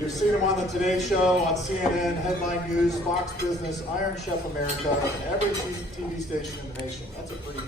You've seen him on the Today Show, on CNN, Headline News, Fox Business, Iron Chef America, and every TV station in the nation. That's a pretty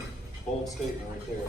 bold statement right there.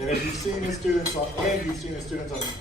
And if you've seen his students on,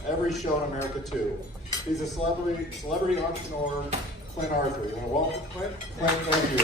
every show in America too. He's a celebrity entrepreneur, Clint Arthur. You want to welcome Clint? Clint, thank you.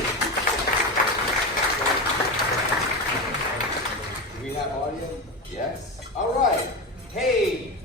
Do we have audio? Yes. All right. Hey,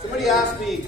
somebody asked me,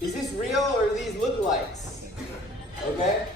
is this real or are these lookalikes? Okay?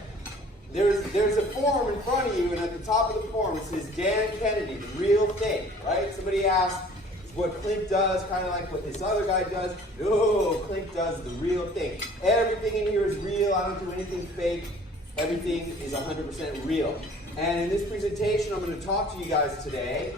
There's a form in front of you, and at the top of the form it says Dan Kennedy, the real thing, right? Somebody asked, is what Clint does kind of like what this other guy does? No, Clint does the real thing. Everything in here is real. I don't do anything fake. Everything is 100% real. And in this presentation, I'm going to talk to you guys today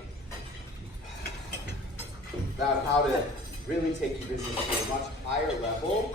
about how to really take your business to a much higher level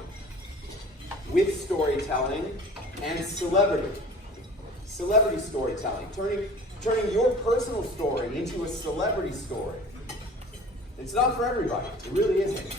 with storytelling and celebrity storytelling, turning your personal story into a celebrity story. It's not for everybody. It really isn't.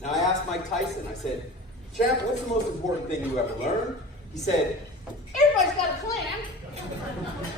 Now, I asked Mike Tyson, I said, Champ, what's the most important thing you ever learned? He said, everybody's got a plan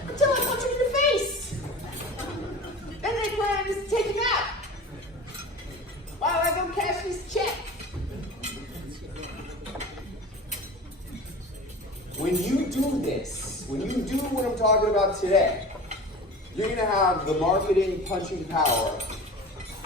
until I punch him in the face. Then they plan is to take him out while I go cash this check. When you do this, when you do what I'm talking about today, you're going to have the marketing punching power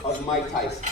of Mike Tyson.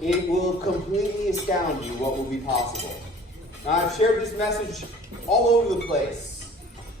It will completely astound you what will be possible. Now, I've shared this message all over the place.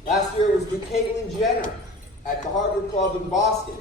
Last year it was with Caitlyn Jenner at the Harvard Club in Boston.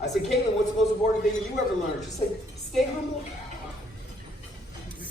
I said, Caitlyn, what's the most important thing you ever learned? She said, stay humble.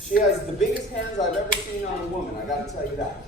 She has the biggest hands I've ever seen on a woman, I gotta tell you that.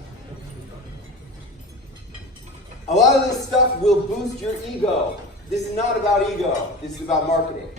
A lot of this stuff will boost your ego. This is not about ego, this is about marketing.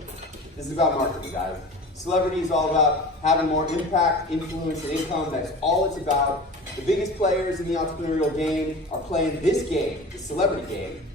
This is about marketing, guys. Celebrity is all about having more impact, influence, and income. That's all it's about. The biggest players in the entrepreneurial game are playing this game, the celebrity game.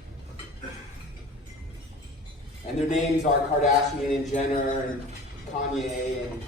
And their names are Kardashian and Jenner and Kanye and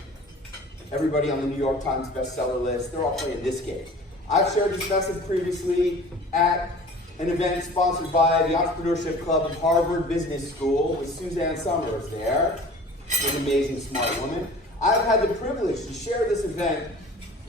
everybody on the New York Times bestseller list. They're all playing this game. I've shared this message previously at an event sponsored by the Entrepreneurship Club of Harvard Business School with Suzanne Summers there. She's an amazing, smart woman. I've had the privilege to share this event,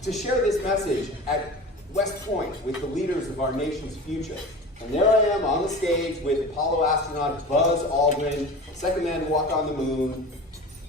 to share this message at West Point with the leaders of our nation's future. And there I am on the stage with Apollo astronaut Buzz Aldrin, second man to walk on the moon,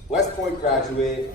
West Point graduate.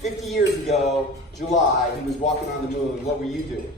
50 years ago, July, he was walking on the moon. What were you doing?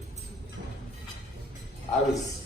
I was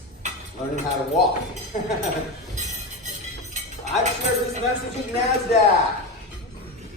learning how to walk. I've shared this message at NASDAQ.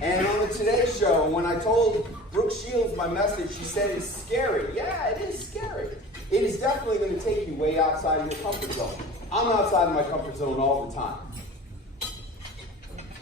And on the Today Show, when I told Brooke Shields my message, she said it's scary. Yeah, it is scary. It is definitely going to take you way outside of your comfort zone. I'm outside of my comfort zone all the time.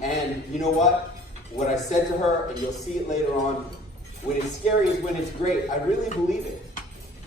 And you know what? What I said to her, and you'll see it later on, when it's scary is when it's great. I really believe it.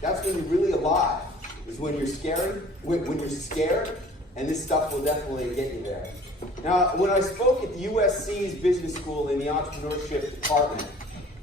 That's when you're really alive, is when you're scared, when you're scared, and this stuff will definitely get you there. Now, when I spoke at the USC's business school in the entrepreneurship department,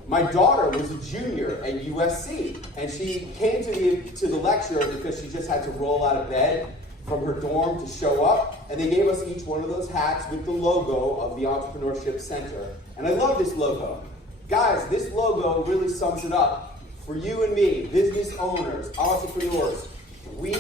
my daughter was a junior at USC, and she came to the lecture because she just had to roll out of bed from her dorm to show up, and they gave us each one of those hats with the logo of the Entrepreneurship Center. And I love this logo. Guys, this logo really sums it up for you and me, business owners, entrepreneurs. We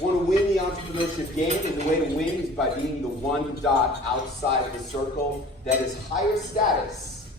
want to win the entrepreneurship game, and the way to win is by being the one dot outside the circle that is higher status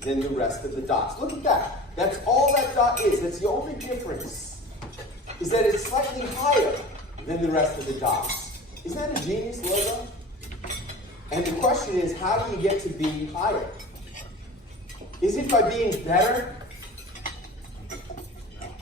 than the rest of the dots. Look at that. That's all that dot is. That's the only difference, is that it's slightly higher than the rest of the dots. Isn't that a genius logo? And the question is, how do you get to be higher? Is it by being better?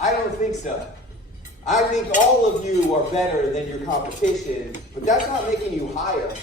I don't think so. I think all of you are better than your competition, but that's not making you higher.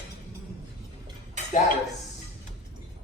Status.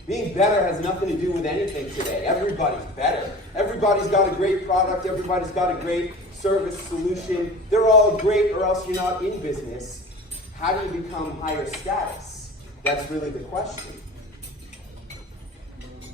Being better has nothing to do with anything today. Everybody's better. Everybody's got a great product. Everybody's got a great service solution. They're all great, or else you're not in business. How do you become higher status? That's really the question.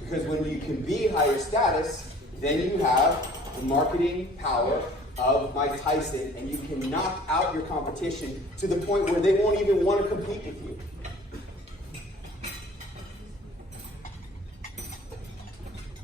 Because when you can be higher status, then you have the marketing power of Mike Tyson, and you can knock out your competition to the point where they won't even want to compete with you.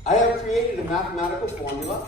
I have created a mathematical formula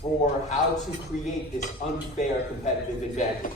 for how to create this unfair competitive advantage.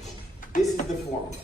This is the formula.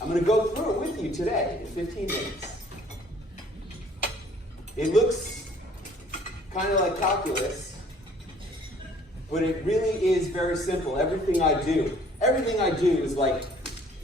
I'm going to go through it with you today in 15 minutes. It looks kind of like calculus, but it really is very simple. Everything I do is like,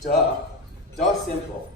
duh simple,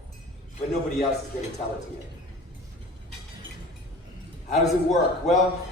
but nobody else is going to tell it to you. How does it work? Well,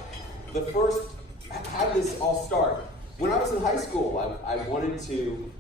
how did this all start? When I was in high school, I wanted to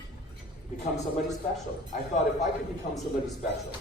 become somebody special. I thought if I could become somebody special,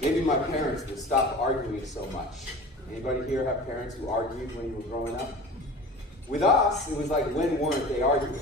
maybe my parents would stop arguing so much. Anybody here have parents who argued when you were growing up? With us, it was like, when weren't they arguing?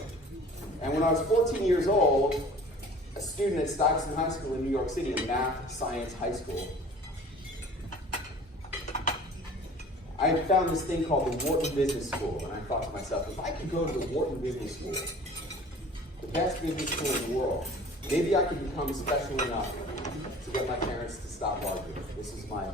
And when I was 14 years old, a student at Stuyvesant High School in New York City, a math science high school, I had found this thing called the Wharton Business School, and I thought to myself, if I could go to the Wharton Business School, the best business school in the world, maybe I could become special enough to get my parents to stop arguing. This is my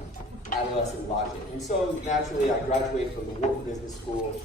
adolescent logic. And so naturally I graduated from the Wharton Business School,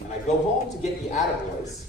and I go home to get the attaboys.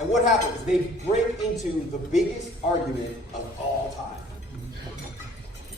And what happens? They break into the biggest argument of all time.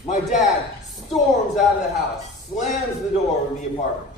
My dad storms out of the house, slams the door of the apartment.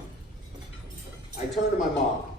I turn to my mom.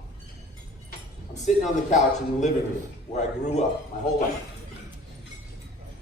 I'm sitting on the couch in the living room where I grew up my whole life.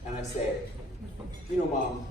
And I say, you know, Mom,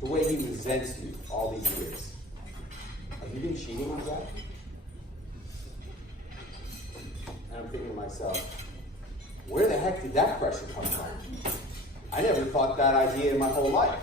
the way he resents you all these years, have you been cheating on Dad? And I'm thinking to myself, where the heck did that question come from? I never thought that idea in my whole life.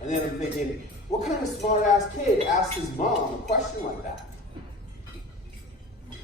And then I'm thinking, what kind of smart-ass kid asked his mom a question like that?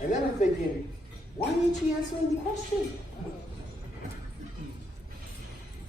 And then I'm thinking, why ain't she answering the question?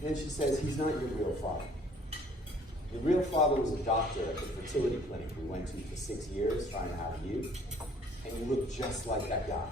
And she says, he's not your real father. Your real father was a doctor at the fertility clinic we went to for 6 years trying to have you, and you look just like that guy.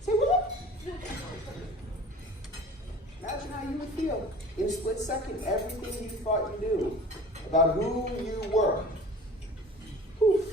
Say what? Imagine how you would feel. In a split second, everything you thought you knew about who you were. Whew.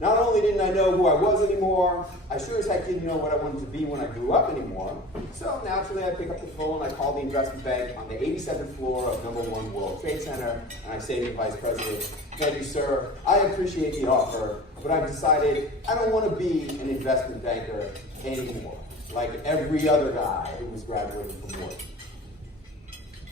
Not only didn't I know who I was anymore, I sure as heck didn't know what I wanted to be when I grew up anymore. So naturally, I pick up the phone, I call the investment bank on the 87th floor of number 1 World Trade Center, and I say to the vice president, thank you, sir, I appreciate the offer, but I've decided I don't want to be an investment banker anymore, like every other guy who was graduating from Wharton,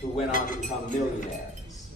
who went on to become millionaires,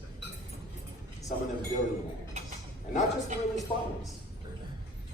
some of them billionaires, and not just one of these funds.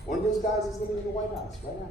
One of those guys is living in the White House right now.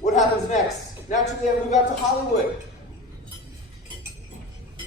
What happens next? Naturally, I move out to Hollywood,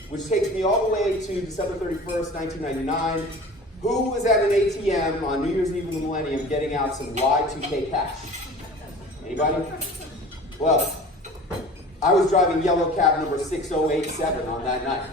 which takes me all the way to December 31st, 1999. Who was at an ATM on New Year's Eve of the millennium getting out some Y2K cash? Anybody? Well, I was driving yellow cab number 6087 on that night.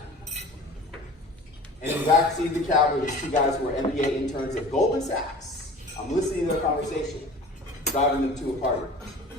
And in the backseat of the cab were these 2 guys who were MBA interns at Goldman Sachs. I'm listening to their conversation, driving them to a party.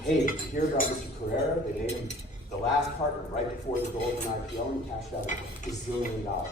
Hey, did you hear about Mr. Carrera? They made him the last partner right before the Goldman IPO and cashed out $1 gazillion.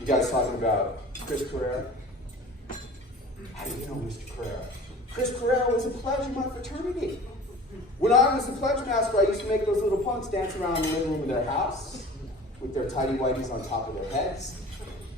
You guys talking about Chris Carrera? How do you know Mr. Carrera? Chris Carrera was a pledge in my fraternity. When I was the pledge master, I used to make those little punks dance around in the living room of their house with their tighty whities on top of their heads.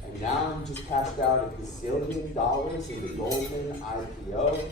And now he just cashed out $1 gazillion in the Goldman IPO.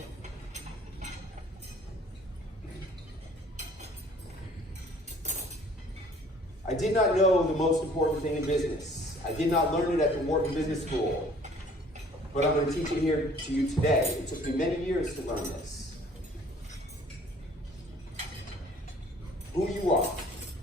I did not know the most important thing in business. I did not learn it at the Wharton Business School. But I'm going to teach it here to you today. It took me many years to learn this. Who you are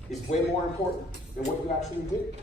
is way more important than what you actually do.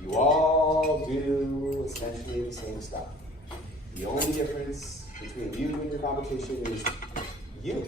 You all do essentially the same stuff. The only difference between you and your competition is you.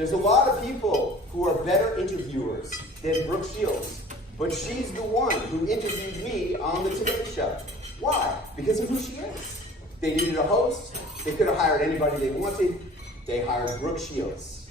There's a lot of people who are better interviewers than Brooke Shields, but she's the one who interviewed me on the Today Show. Why? Because of who she is. They needed a host. They could have hired anybody they wanted. They hired Brooke Shields.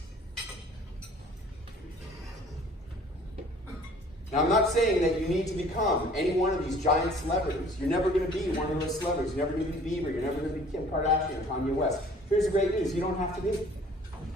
Now, I'm not saying that you need to become any one of these giant celebrities. You're never going to be one of those celebrities. You're never going to be Bieber. You're never going to be Kim Kardashian or Kanye West. Here's the great news. You don't have to be.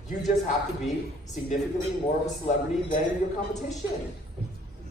You just have to be significantly more of a celebrity than your competition.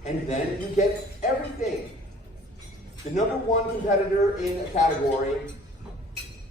And then you get everything. The number one competitor in a category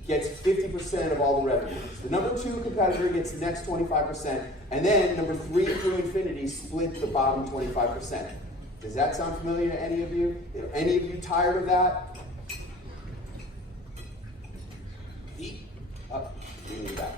gets 50% of all the revenues. The number two competitor gets the next 25%. And then number 3 through infinity split the bottom 25%. Does that sound familiar to any of you? Are any of you tired of that? Read me back.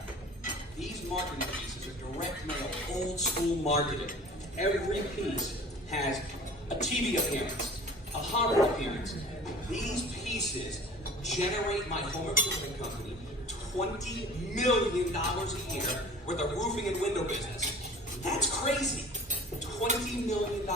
These marketing pieces are direct mail, old school marketing. Every piece has a TV appearance, a Harvard appearance. These pieces generate my home improvement company $20 million a year with a roofing and window business. That's crazy. $20 million.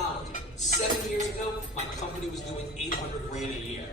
7 years ago, my company was doing $800 grand a year.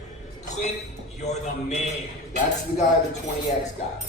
Clint, you're the man. That's the guy, the 20X guy.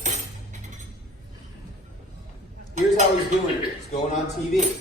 Here's how he's doing it. He's going on TV.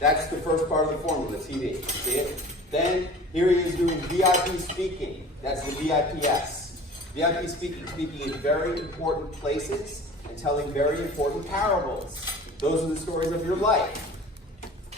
That's the first part of the formula, TV. See it? Then, here he is doing VIP speaking. That's the VIPS. VIP speaking, speaking in very important places and telling very important parables. Those are the stories of your life.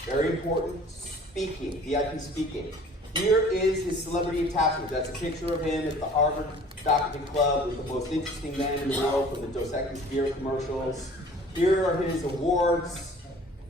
Very important speaking, VIP speaking. Here is his celebrity attachment. That's a picture of him at the Harvard Faculty Club with the most interesting man in the world from the Dos Equis beer commercials. Here are his awards.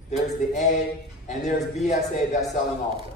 There's the A, and there's BSA, best-selling author.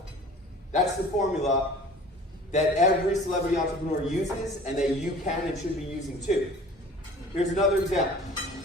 That's the formula that every celebrity entrepreneur uses and that you can and should be using too. Here's another example.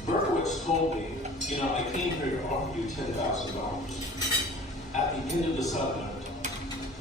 Berkowitz told me, I came here to offer you $10,000. At the end of the settlement,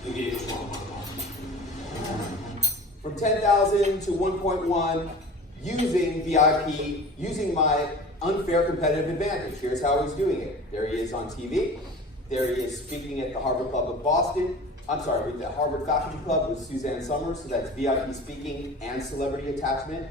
they gave us $1.1. From 10,000 to 1.1, using VIP, using my unfair competitive advantage. Here's how he's doing it. There he is on TV. There he is speaking at the Harvard Club of Boston. With the Harvard Faculty Club with Suzanne Summers, so that's VIP speaking and celebrity attachment.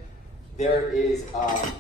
There is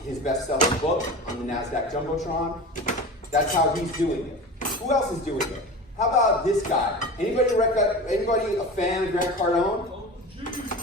his best-selling book on the NASDAQ Jumbotron. That's how he's doing it. Who else is doing it? How about this guy? Anybody a fan of Grant Cardone? Uncle G.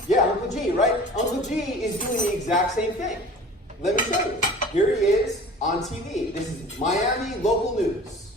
Yeah, Uncle G, right? Uncle G is doing the exact same thing. Let me show you. Here he is on TV. This is Miami local news.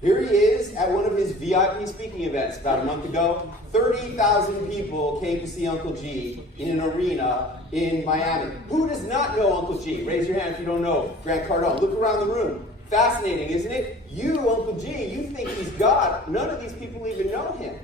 Here he is at one of his VIP speaking events about a month ago. 30,000 people came to see Uncle G in an arena in Miami. Who does not know Uncle G? Raise your hand if you don't know Grant Cardone. Look around the room. Fascinating, isn't it? You, Uncle G, you think he's God. None of these people even know him.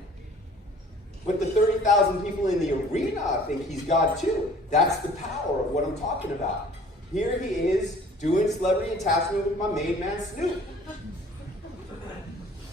But the 30,000 people in the arena think he's God too. That's the power of what I'm talking about. Here he is doing celebrity attachment with my main man, Snoop.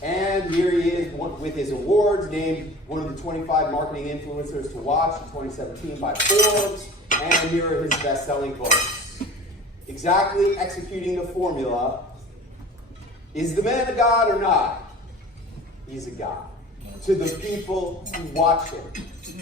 And here he is with his awards, named one of the 25 marketing influencers to watch in 2017 by Forbes. And here are his best-selling books. Exactly executing the formula. Is the man a god or not? He's a god. To the people who watch him.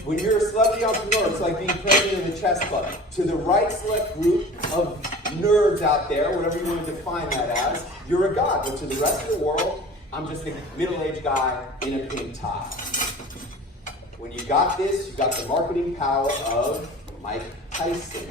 When you're a celebrity entrepreneur, it's like being president of a chess club. To the right select group of nerds out there, whatever you want to define that as, you're a god. But to the rest of the world, I'm just a middle-aged guy in a pink tie. When you got this, you got the marketing power of Mike Tyson.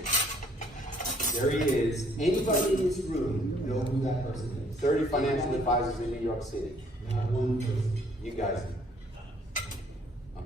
There he is. Anybody in this room know who that person is? 30 financial advisors in New York City. Not one person. You guys know.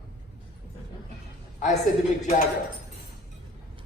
I said to Mick Jagger,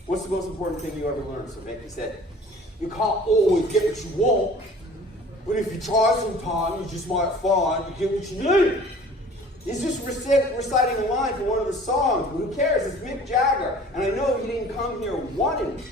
what's the most important thing you ever learned? So Mick, he said, you can't always get what you want. But if you try sometime, you just might find you get what you need. He's just reciting a line from one of the songs, but who cares? It's Mick Jagger. And I know he didn't come here wanting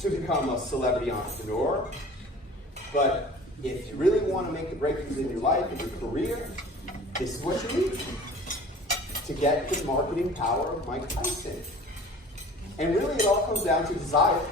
to become a celebrity entrepreneur. But if you really want to make the breakthroughs in your life and your career, this is what you need to get the marketing power of Mike Tyson. And really, it all comes down to desire.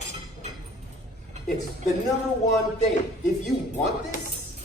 It's the number one thing. If you want this,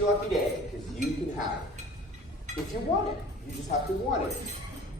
today's your lucky day because you can have it. If you want it, you just have to want it.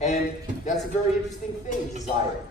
And that's a very interesting thing, desire.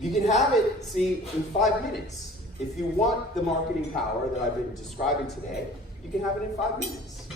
You can have it, see, in 5 minutes. If you want the marketing power that I've been describing today, you can have it in 5 minutes.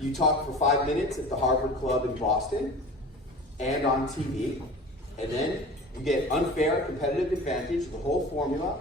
You talk for 5 minutes at the Harvard Club in Boston and on TV, and then you get unfair competitive advantage, the whole formula,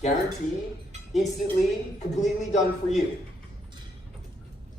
guaranteed, instantly, completely done for you.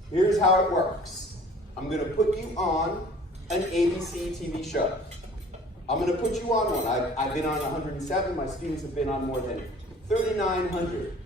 Here's how it works. I'm going to put you on an ABC TV show. I'm going to put you on one. I've been on 107. My students have been on more than 3,900.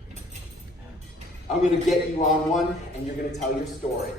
I'm going to get you on one, and you're going to tell your story.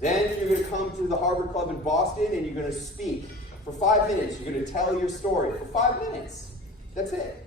Then you're going to come to the Harvard Club in Boston, and you're going to speak for 5 minutes. You're going to tell your story for 5 minutes. That's it.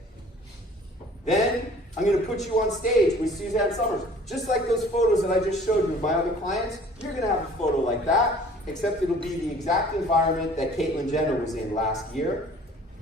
Then I'm going to put you on stage with Suzanne Summers. Just like those photos that I just showed you of my other clients, you're going to have a photo like that, except it'll be the exact environment that Caitlyn Jenner was in last year.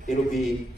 It'll be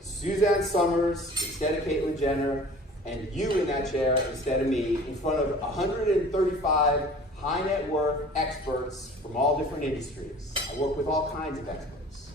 Suzanne Summers instead of Caitlyn Jenner, and you in that chair instead of me, in front of 135 high net worth experts from all different industries. I work with all kinds of experts.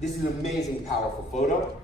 This is an amazing, powerful photo.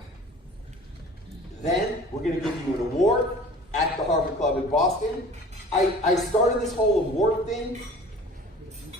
Then we're going to give you an award at the Harvard Club in Boston. I started this whole award thing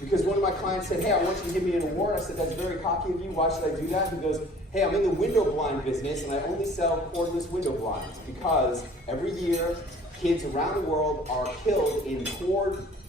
because one of my clients said, hey, I want you to give me an award. I said, that's very cocky of you. Why should I do that? He goes, hey, I'm in the window blind business and I only sell cordless window blinds because every year kids around the world are killed in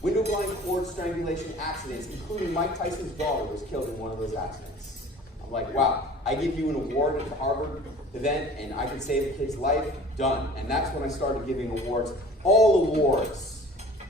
window blind cord strangulation accidents, including Mike Tyson's daughter was killed in one of those accidents. I'm like, wow, I give you an award at the Harvard event and I can save a kid's life, done. And that's when I started giving awards. All awards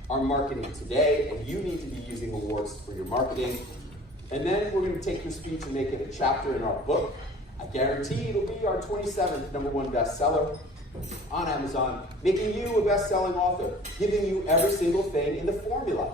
are marketing today, and you need to be using awards for your marketing. And then we're going to take your speech and make it a chapter in our book. I guarantee it'll be our 27th #1 bestseller on Amazon, making you a best-selling author, giving you every single thing in the formula.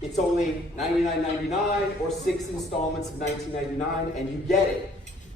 It's only $99.99 or 6 installments of $19.99, and you get it.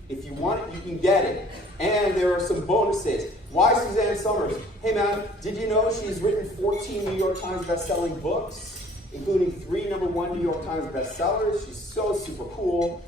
If you want it, you can get it. And there are some bonuses. Why Suzanne Summers? Hey man, did you know she's written 14 New York Times best-selling books, including 3 #1 New York Times bestsellers? She's so super cool.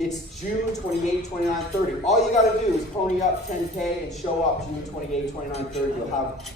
It's June 28, 29, 30. All you gotta do is pony up 10K and show up June 28, 29, 30.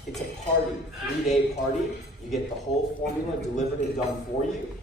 It's a party, 3-day party. You get the whole formula delivered and done for you.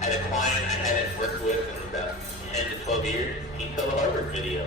I had a client I hadn't worked with in about 10 to 12 years. He saw the Harvard video,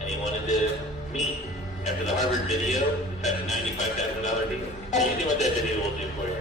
and he wanted to meet. After the Harvard video, it's at a $95,000 deal. You see what that video will do for you.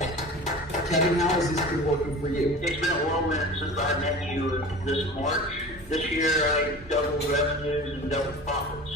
Kevin, how has this been working for you? It's been a whirlwind since I met you this March. This year, I doubled revenues and doubled profits.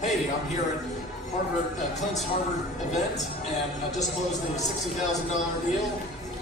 Hey, I'm here at Harvard, Clint's Harvard event, and I just closed a $60,000 deal,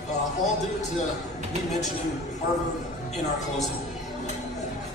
all due to me mentioning Harvard in our closing.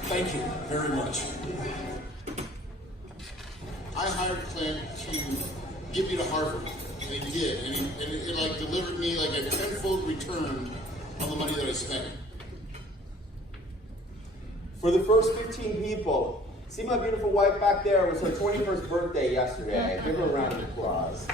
Thank you very much. I hired Clint to get me to Harvard, and he did, and it like delivered me like a tenfold return on the money that I spent. For the first 15 people, see my beautiful wife back there? It was her 21st birthday yesterday. Give her a round of applause.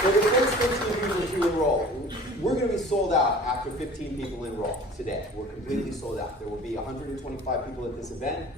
For the first 15 people to enroll, we're going to be sold out after 15 people enroll today. We're completely sold out. There will be 125 people at this event,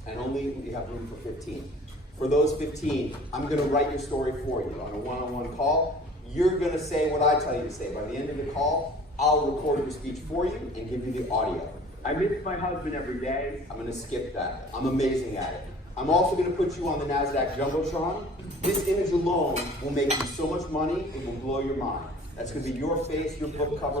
and only we have room for 15. For those 15, I'm going to write your story for you on a one-on-one call. You're going to say what I tell you to say. By the end of the call, I'll record your speech for you and give you the audio. I miss my husband every day. I'm going to skip that. I'm amazing at it. I'm also going to put you on the NASDAQ Jumbotron. This image alone will make you so much money, it will blow your mind. That's going to be your face, your book cover,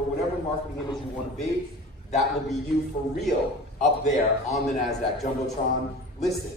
whatever marketing image you want to be. That will be you for real up there on the NASDAQ Jumbotron. Listen.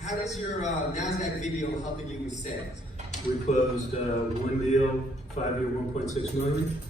How does your NASDAQ video helping you with sales? We closed one deal, 5-year, 1.6 million,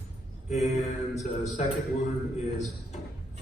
and the second one is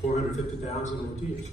450,000 over 2 years.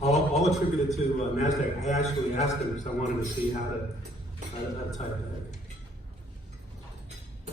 All attributed to NASDAQ. I actually asked them because I wanted to see how to type that.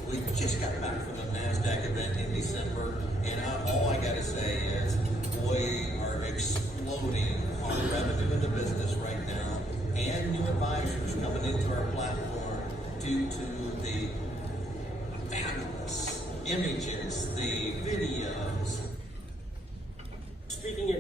We just got back from the NASDAQ event in December, and all I got to say is, boy, our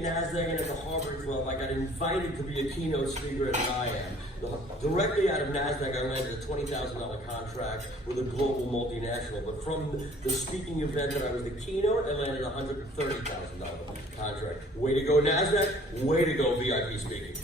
NASDAQ and at the Harvard Club, I got invited to be a keynote speaker at an IM. Directly out of NASDAQ, I landed a $20,000 contract with a global multinational. But from the speaking event that I was the keynote, I landed a $130,000 contract. Way to go, NASDAQ. Way to go, VIP speaking.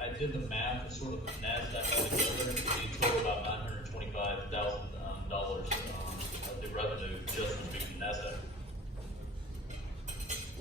I did the math of sort of NASDAQ altogether. It totaled about $925,000 of the revenue just from speaking NASDAQ.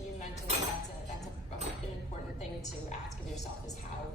You mentioned that's an important thing to ask of yourself is how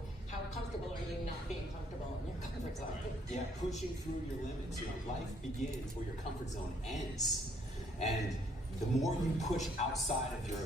comfortable are you not being comfortable in your comfort zone? Yeah, pushing through your limits. You know, life begins where your comfort zone ends. And the more you push outside of your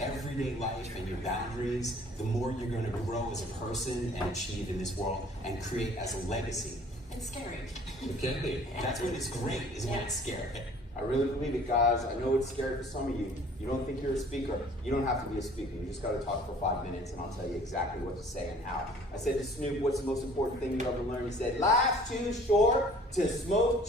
everyday life and your boundaries, the more you're going to grow as a person and achieve in this world and create as a legacy. It's scary. It can be. That's when it's great, is when it's scary. I really believe it, guys. I know it's scary for some of you. You don't think you're a speaker. You don't have to be a speaker. You just got to talk for 5 minutes, and I'll tell you exactly what to say and how. I said to Snoop, what's the most important thing you ever learned? He said, life's too short to smoke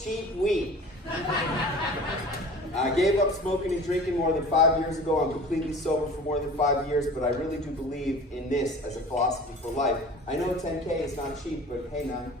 cheap weed. I gave up smoking and drinking more than 5 years ago. I'm completely sober for more than 5 years, but I really do believe in this as a philosophy for life. I know 10K is not cheap, but hey, man,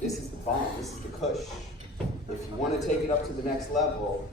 this is the bomb. This is the kush. If you want to take it up to the next level,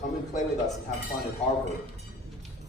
come and play with us and have fun at Harvard.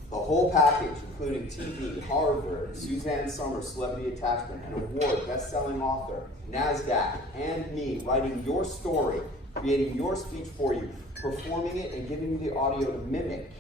The whole package, including TV, Harvard, Suzanne Summers, Celebrity Attachment, an award, best-selling author, NASDAQ, and me writing your story, creating your speech for you, performing it, and giving you the audio to mimic.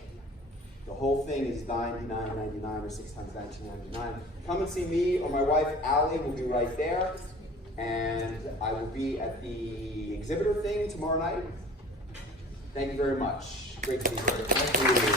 The whole thing is $99.99 or 6 times $19.99. Come and see me or my wife, Allie, will be right there. And I will be at the exhibitor thing tomorrow night. Thank you very much. Great to be here. Thank you.